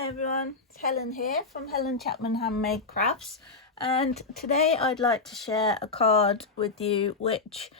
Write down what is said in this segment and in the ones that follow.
Hi everyone, it's Helen here from Helen Chapman Handmade Crafts, and today I'd like to share a card with you which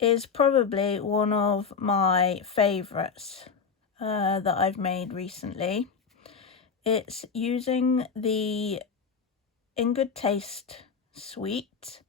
is probably one of my favourites that I've made recently. It's using the In Good Taste suite,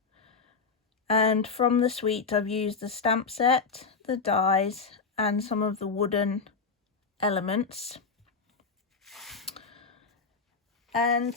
and from the suite I've used the stamp set, the dies and some of the wooden elements. And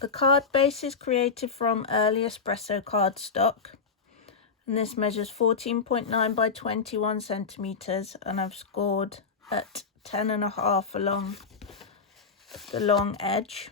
the card base is created from early espresso cardstock, and this measures 14.9 by 21 centimeters, and I've scored at 10.5 along the long edge.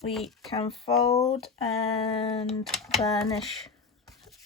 We can fold and burnish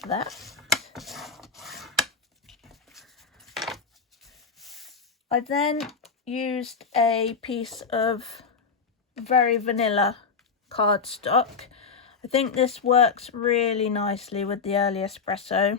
that. I've then used a piece of very vanilla cardstock. I think this works really nicely with the early espresso.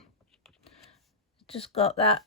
Just got that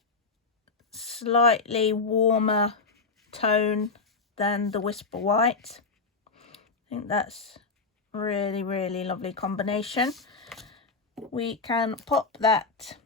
slightly warmer tone than the Whisper White. I think that's really lovely combination. We can pop that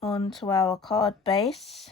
onto our card base.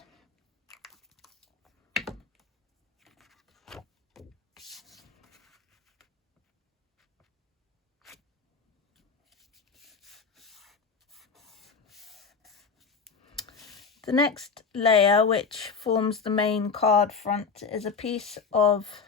The next layer, which forms the main card front, is a piece of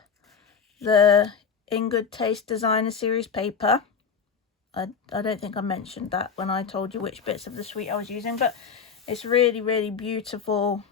the In Good Taste Designer Series paper. I don't think I mentioned that when I told you which bits of the suite I was using, but it's really beautiful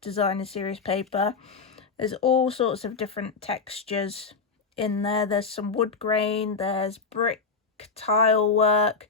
Designer Series paper. There's all sorts of different textures in there. There's some wood grain, there's brick tile work,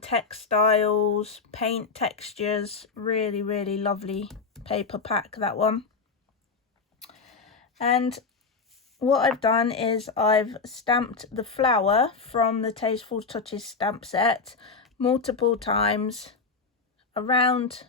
textiles, paint textures. Really lovely paper pack, that one. And what I've done is I've stamped the flower from the Tasteful Touches stamp set multiple times around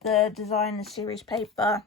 the Designer Series paper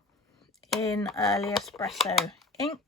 in early espresso ink.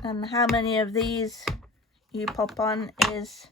And how many of these you pop on is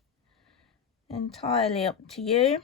entirely up to you.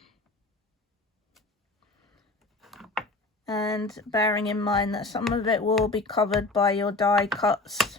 And bearing in mind that some of it will be covered by your die cuts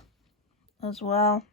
as well.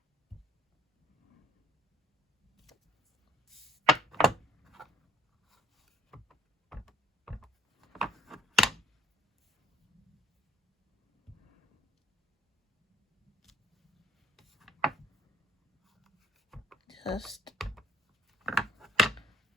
Just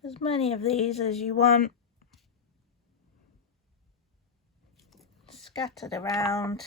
as many of these as you want scattered around.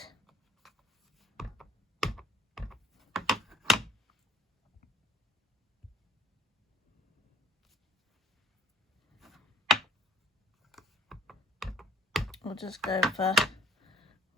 We'll just go for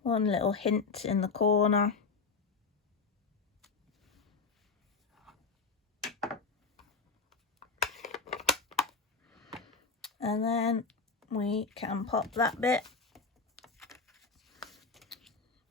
one little hint in the corner. And then we can pop that bit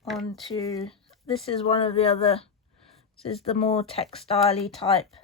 onto, this is one of the other, this is the more textile-y type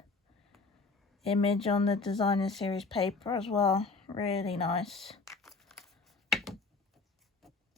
image on the Designer Series paper as well. Really nice.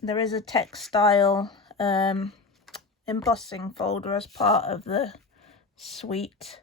There is a textile embossing folder as part of the suite,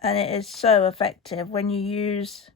and it is so effective when you use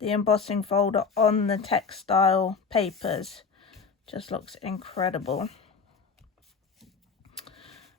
the embossing folder on the textile papers. Just looks incredible.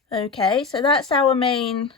Okay, so that's our main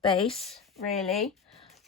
base really,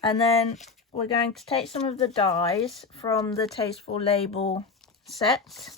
and then we're going to take some of the dies from the Tasteful Label set,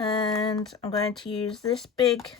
and I'm going to use this big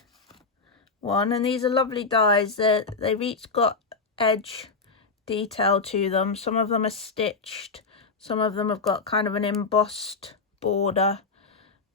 one, and these are lovely dies. They've each got edge detail to them. Some of them are stitched, some of them have got kind of an embossed border,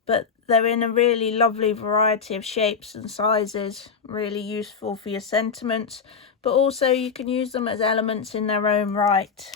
but they're in a really lovely variety of shapes and sizes, really useful for your sentiments, but also you can use them as elements in their own right.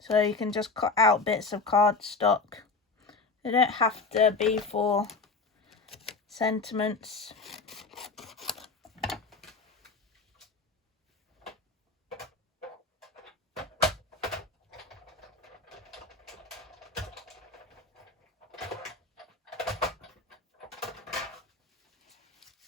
So you can just cut out bits of cardstock. They don't have to be for sentiments.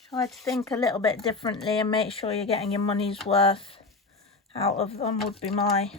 Try to think a little bit differently and make sure you're getting your money's worth out of them would be my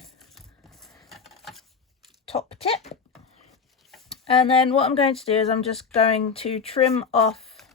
top tip. And then what I'm going to do is I'm just going to trim off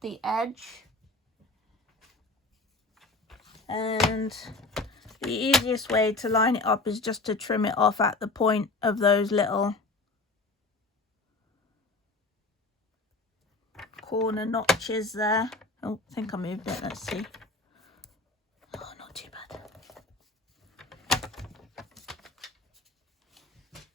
the edge, and the easiest way to line it up is just to trim it off at the point of those little corner notches there. Oh, I think I moved it, let's see. Oh, not too bad.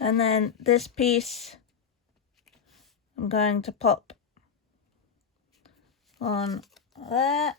And then this piece I'm going to pop on there.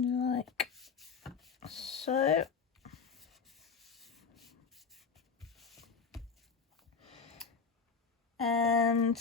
Like so. And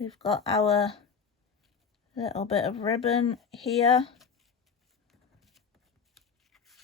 we've got our little bit of ribbon here.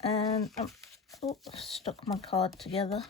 And oh, I've stuck my card together.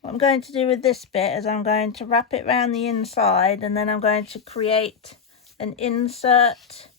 What I'm going to do with this bit is I'm going to wrap it around the inside, and then I'm going to create an insert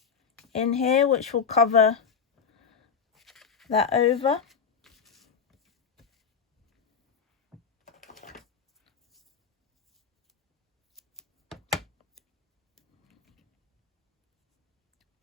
in here which will cover that over.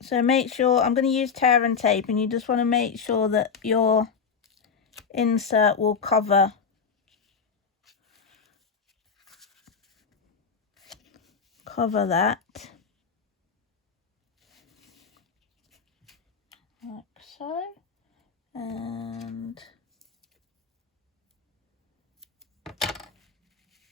So make sure, I'm going to use tear and tape, and you just want to make sure that your insert will cover that, like so. And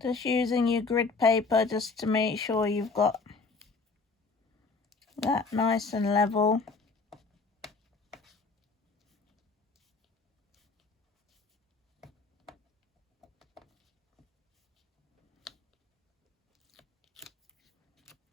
just using your grid paper just to make sure you've got that nice and level.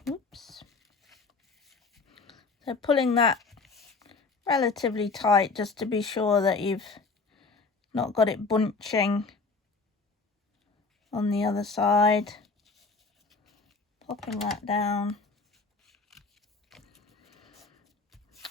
Oops. So pulling that relatively tight just to be sure that you've not got it bunching on the other side. Popping that down.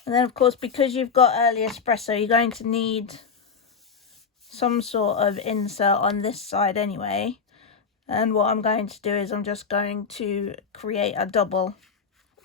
And then of course, because you've got early espresso, you're going to need some sort of insert on this side anyway. And what I'm going to do is I'm just going to create a double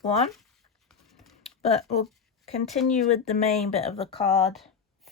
one. But we'll continue with the main bit of the card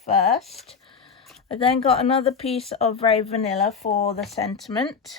first. I've then got another piece of Very Vanilla for the sentiment.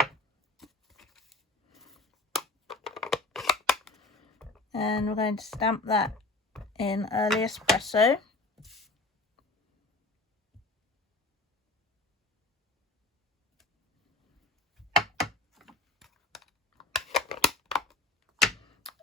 And we're going to stamp that in Early Espresso.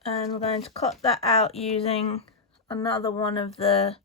And we're going to cut that out using another one of the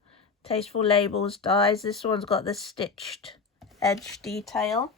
Tasteful Labels dies. This one's got the stitched edge detail.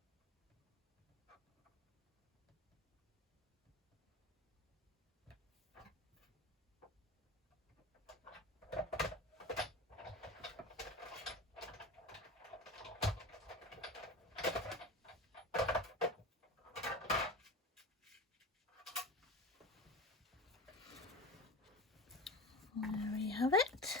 There we have it.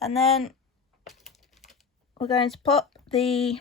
And then we're going to pop the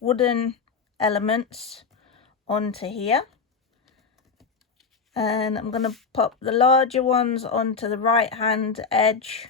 wooden elements onto here, and I'm going to pop the larger ones onto the right hand edge.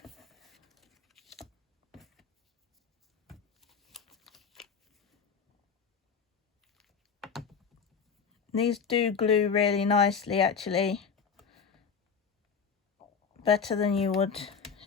These do glue really nicely, actually, better than you would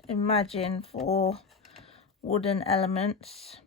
imagine for wooden elements.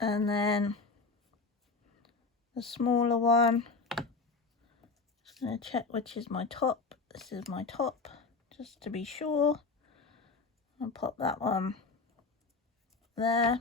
And then the smaller one, just going to check which is my top. This is my top, just to be sure. I'll pop that one there.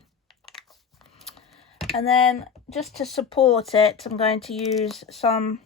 And then just to support it, I'm going to use some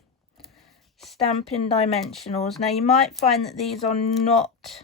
Stampin' Dimensionals. Now you might find that these are not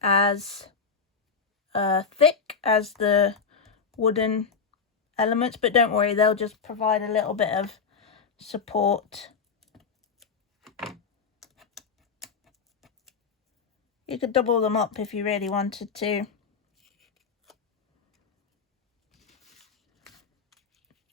as thick as the wooden elements, but don't worry, they'll just provide a little bit of support. You could double them up if you really wanted to.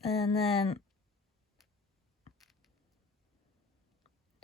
And then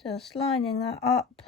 just lining that up.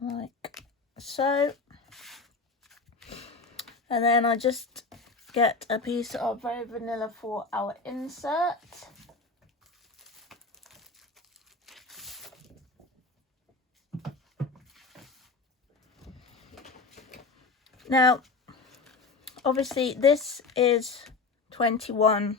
Like so. And then I just get a piece of Very Vanilla for our insert. Now, obviously this is 21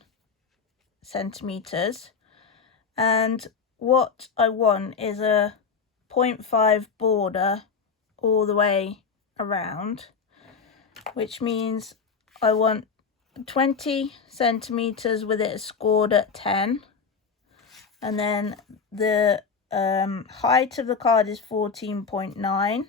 centimeters, and what I want is a 0.5 border all the way around, which means I want 20 centimeters with it scored at 10, and then the height of the card is 14.9,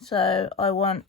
so I want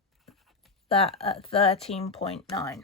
that at 13.9.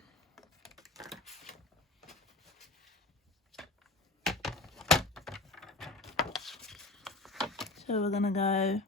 So we're going to go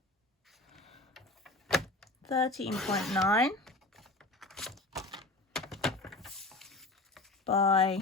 13.9 by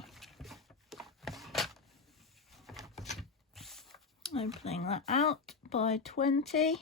opening that out by 20.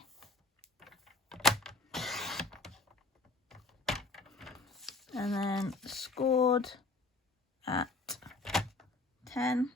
And then scored at 10.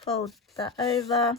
Fold that over,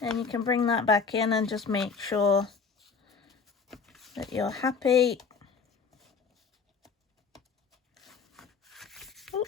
and you can bring that back in and just make sure that you're happy. Oh,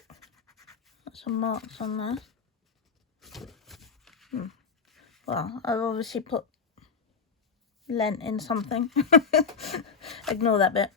got some marks on there. Well, I've obviously put lint in something. Ignore that bit.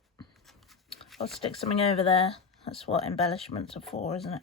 I'll stick something over there. That's what embellishments are for, isn't it?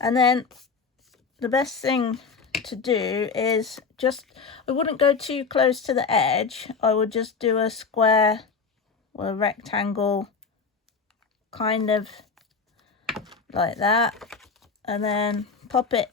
And then the best thing to do is just, I wouldn't go too close to the edge. I would just do a square or a rectangle, kind of like that, and then pop it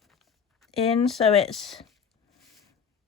in so it's,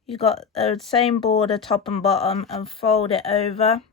you got the same border top and bottom, and fold it over,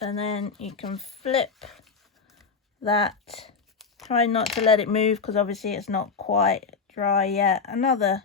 and then you can flip that. Try not to let it move because obviously it's not quite dry yet. Another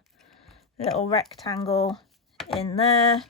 little rectangle in there,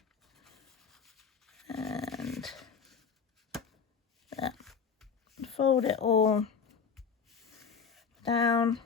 and fold it all down,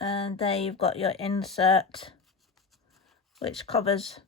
and there you've got your insert, which covers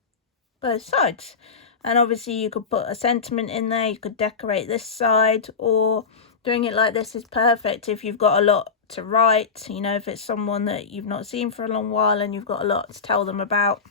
both sides. And obviously you could put a sentiment in there, you could decorate this side, or doing it like this is perfect if you've got a lot to write, you know, if it's someone that you've not seen for a long while and you've got a lot to tell them about.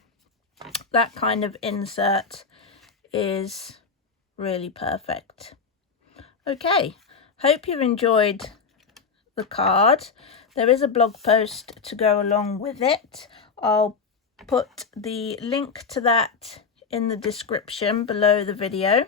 That kind of insert is really perfect. Okay, hope you've enjoyed the card. There is a blog post to go along with it. I'll put the link to that in the description below the video,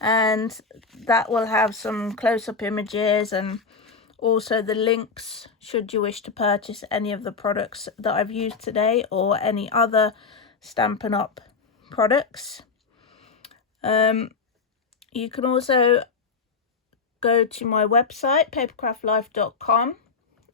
and that will have some close-up images and also the links should you wish to purchase any of the products that I've used today or any other Stampin' Up products. You can also go to my website, papercraftlife.com,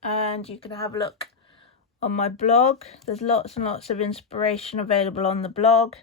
and you can have a look on my blog. There's lots and lots of inspiration available on the blog.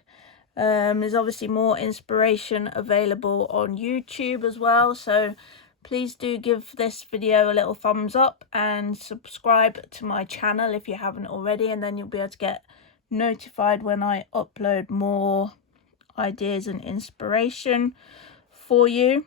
There's obviously more inspiration available on YouTube as well, so please do give this video a little thumbs up and subscribe to my channel if you haven't already, and then you'll be able to get notified when I upload more ideas and inspiration for you.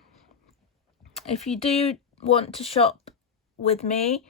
If you do want to shop with me,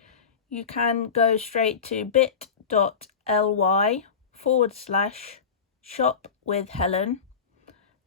you can go straight to bit.ly/shop with Helen,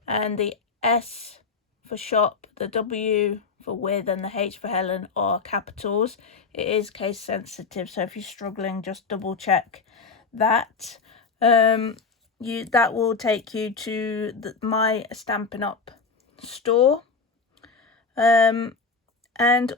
and the S for shop, the W for with, and the H for Helen are capitals. It is case sensitive, so if you're struggling, just double check that. That will take you to my Stampin' Up store. And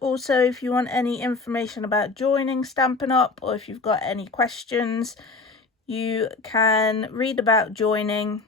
also, if you want any information about joining Stampin' Up, or if you've got any questions, you can read about joining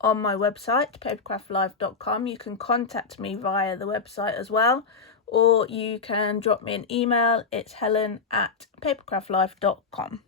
on my website, papercraftlife.com. You can contact me via the website as well, or you can drop me an email. It's helen@papercraftlife.com.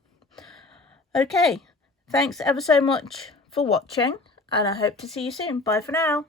Okay, thanks ever so much for watching, and I hope to see you soon. Bye for now.